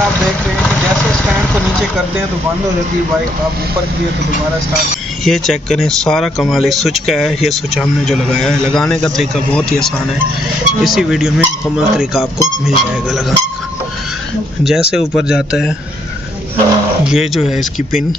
आप देख रहे हैं कि जैसे स्टैंड को नीचे करते हैं तो बंद हो जाती है बाइक, आप ऊपर किए तो दोबारा स्टार्ट। ये चेक करें, सारा कमाल इस स्विच का है। ये स्विच हमने जो लगाया है, लगाने का तरीका बहुत ही आसान है। इसी वीडियो में मुकम्मल तरीका आपको मिल जाएगा लगाने का। जैसे ऊपर जाता है, ये जो है इसकी पिन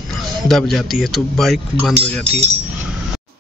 दब जाती है तो बाइक बंद हो जाती है।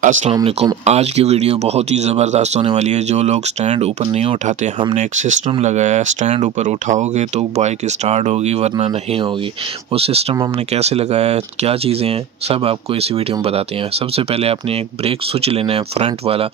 अस्सलाम वालेकुम। आज की वीडियो बहुत ही ज़बरदस्त होने वाली है। जो लोग स्टैंड ऊपर नहीं उठाते, हमने एक सिस्टम लगाया है। स्टैंड ऊपर उठाओगे तो बाइक स्टार्ट होगी, वरना नहीं होगी। वो सिस्टम हमने कैसे लगाया है, क्या चीज़ें हैं, सब आपको इसी वीडियो में बताते हैं। सबसे पहले आपने एक ब्रेक स्विच लेना है, फ्रंट वाला,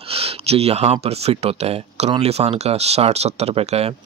जो यहाँ पर फिट होता है। क्रोनलीफान का 60-70 रुपये का है।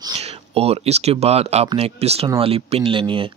और इसके बाद आपने एक पिस्टन वाली पिन लेनी है,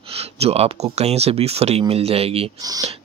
जो आपको कहीं से भी फ्री मिल जाएगी।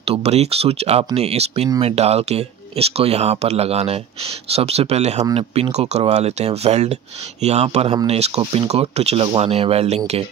तो ब्रेक स्विच आपने इस पिन में डाल के इसको यहाँ पर लगाना है। सबसे पहले हमने पिन को करवा लेते हैं वेल्ड। यहाँ पर हमने इसको पिन को टुच लगवाने हैं वेल्डिंग के।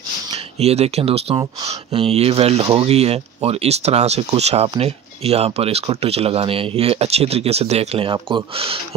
ये देखें दोस्तों, ये वेल्ड हो गई है और इस तरह से कुछ आपने यहाँ पर इसको टुच लगाने हैं। ये अच्छी तरीके से देख लें, आपको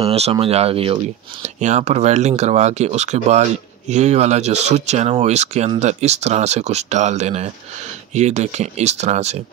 समझ आ गई होगी। यहाँ पर वेल्डिंग करवा के उसके बाद ये वाला जो स्विच है ना, वो इसके अंदर इस तरह से कुछ डाल देना है। ये देखें, इस तरह से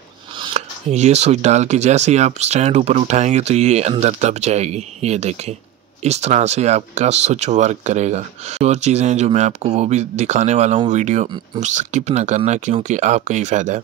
ये स्विच डाल के जैसे ही आप स्टैंड ऊपर उठाएंगे तो ये अंदर दब जाएगी। ये देखें, इस तरह से आपका स्विच वर्क करेगा। और चीज़ें हैं जो मैं आपको वो भी दिखाने वाला हूँ, वीडियो स्किप ना करना क्योंकि आपका ही फ़ायदा है।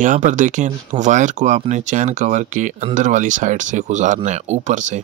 यहाँ पर देखें, वायर को आपने चैन कवर के अंदर वाली साइड से गुजारना है। ऊपर से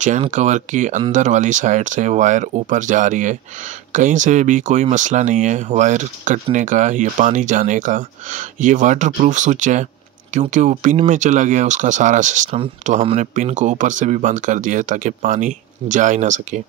चैन कवर के अंदर वाली साइड से वायर ऊपर जा रही है। कहीं से भी कोई मसला नहीं है वायर कटने का, ये पानी जाने का। ये वाटरप्रूफ स्विच है क्योंकि वो पिन में चला गया उसका सारा सिस्टम, तो हमने पिन को ऊपर से भी बंद कर दिया है ताकि पानी जा ही ना सके।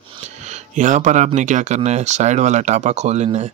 यहाँ पर आपने क्या करना है, साइड वाला टापा खोल लेना है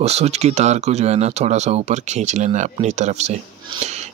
और स्विच की तार को जो है ना थोड़ा सा ऊपर खींच लेना है अपनी तरफ से।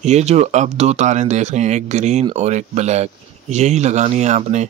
ये जो आप दो तारें देख रहे हैं, एक ग्रीन और एक ब्लैक, यही लगानी है आपने।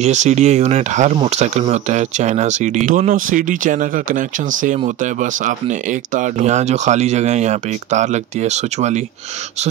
ये सीडीए यूनिट हर मोटरसाइकिल में होता है, चाइना सीडी। दोनों सीडी चाइना का कनेक्शन सेम होता है, बस आपने एक तार, यहाँ जो खाली जगह है यहाँ पे एक तार लगती है स्विच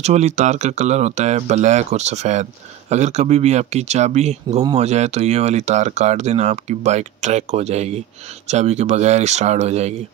वाली तार का कलर होता है ब्लैक और सफ़ेद। अगर कभी भी आपकी चाबी गुम हो जाए तो ये वाली तार काट देना, आपकी बाइक ट्रैक हो जाएगी, चाबी के बगैर स्टार्ट हो जाएगी।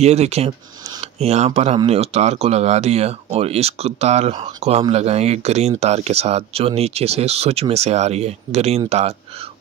ये देखें, यहाँ पर हमने उस तार को लगा दिया और इस तार को हम लगाएंगे ग्रीन तार के साथ, जो नीचे से स्विच में से आ रही है। ग्रीन तार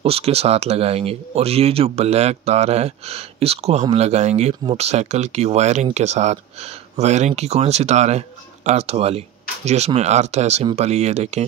उसके साथ लगाएंगे और ये जो ब्लैक तार है इसको हम लगाएंगे मोटरसाइकिल की वायरिंग के साथ। वायरिंग की कौन सी तार है? अर्थ वाली, जिसमें अर्थ है सिंपल। ये देखें,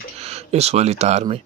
इस वाली तार में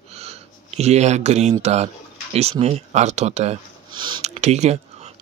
ये है ग्रीन तार, इसमें अर्थ होता है। ठीक है,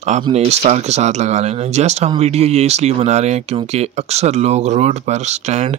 आपने इस तार के साथ लगा लेना। जस्ट हम वीडियो ये इसलिए बना रहे हैं क्योंकि अक्सर लोग रोड पर स्टैंड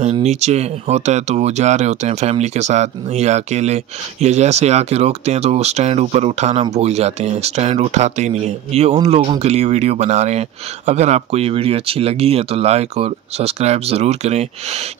नीचे होता है तो वो जा रहे होते हैं फैमिली के साथ या अकेले, या जैसे आके रोकते हैं तो वो स्टैंड ऊपर उठाना भूल जाते हैं, स्टैंड उठाते ही नहीं हैं। ये उन लोगों के लिए वीडियो बना रहे हैं। अगर आपको ये वीडियो अच्छी लगी है तो लाइक और सब्सक्राइब ज़रूर करें,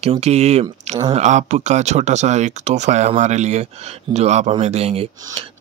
क्योंकि ये आपका छोटा सा एक तोहफ़ा है हमारे लिए जो आप हमें देंगे।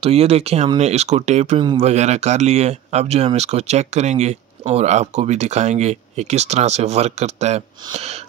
तो ये देखें, हमने इसको टेपिंग वगैरह कर ली है। अब जो हम इसको चेक करेंगे और आपको भी दिखाएंगे ये किस तरह से वर्क करता है।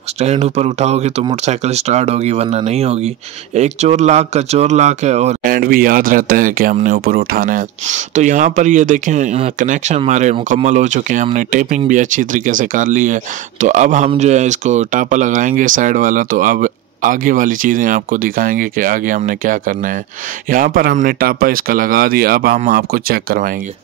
स्टैंड ऊपर उठाओगे तो मोटरसाइकिल स्टार्ट होगी, वरना नहीं होगी। एक चोर लाख का चोर लाख है और स्टैंड भी याद रहता है कि हमने ऊपर उठाना है। तो यहाँ पर ये देखें, कनेक्शन हमारे मुकम्मल हो चुके हैं, हमने टेपिंग भी अच्छी तरीके से कर ली है। तो अब हम जो है इसको टापा लगाएंगे साइड वाला, तो अब आगे वाली चीज़ें आपको दिखाएंगे कि आगे हमने क्या करना है। यहाँ पर हमने टापा इसका लगा दिया, अब हम आपको चेक करवाएंगे।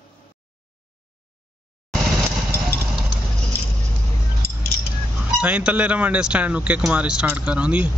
सही तले रवंडे स्टैंड के कुमार स्टार्ट कर रही है।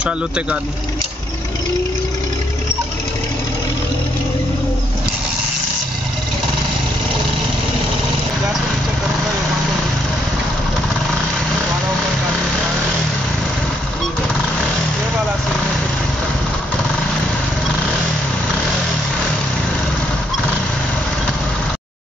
चल उत्ते कर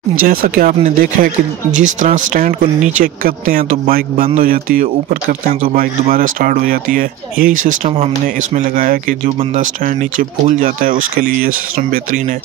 जैसा कि आपने देखा है कि जिस तरह स्टैंड को नीचे करते हैं तो बाइक बंद हो जाती है, ऊपर करते हैं तो बाइक दोबारा स्टार्ट हो जाती है। यही सिस्टम हमने इसमें लगाया कि जो बंदा स्टैंड नीचे भूल जाता है उसके लिए ये सिस्टम बेहतरीन है।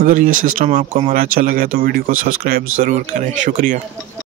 अगर ये सिस्टम आपको हमारा अच्छा लगा है तो वीडियो को सब्सक्राइब ज़रूर करें। शुक्रिया।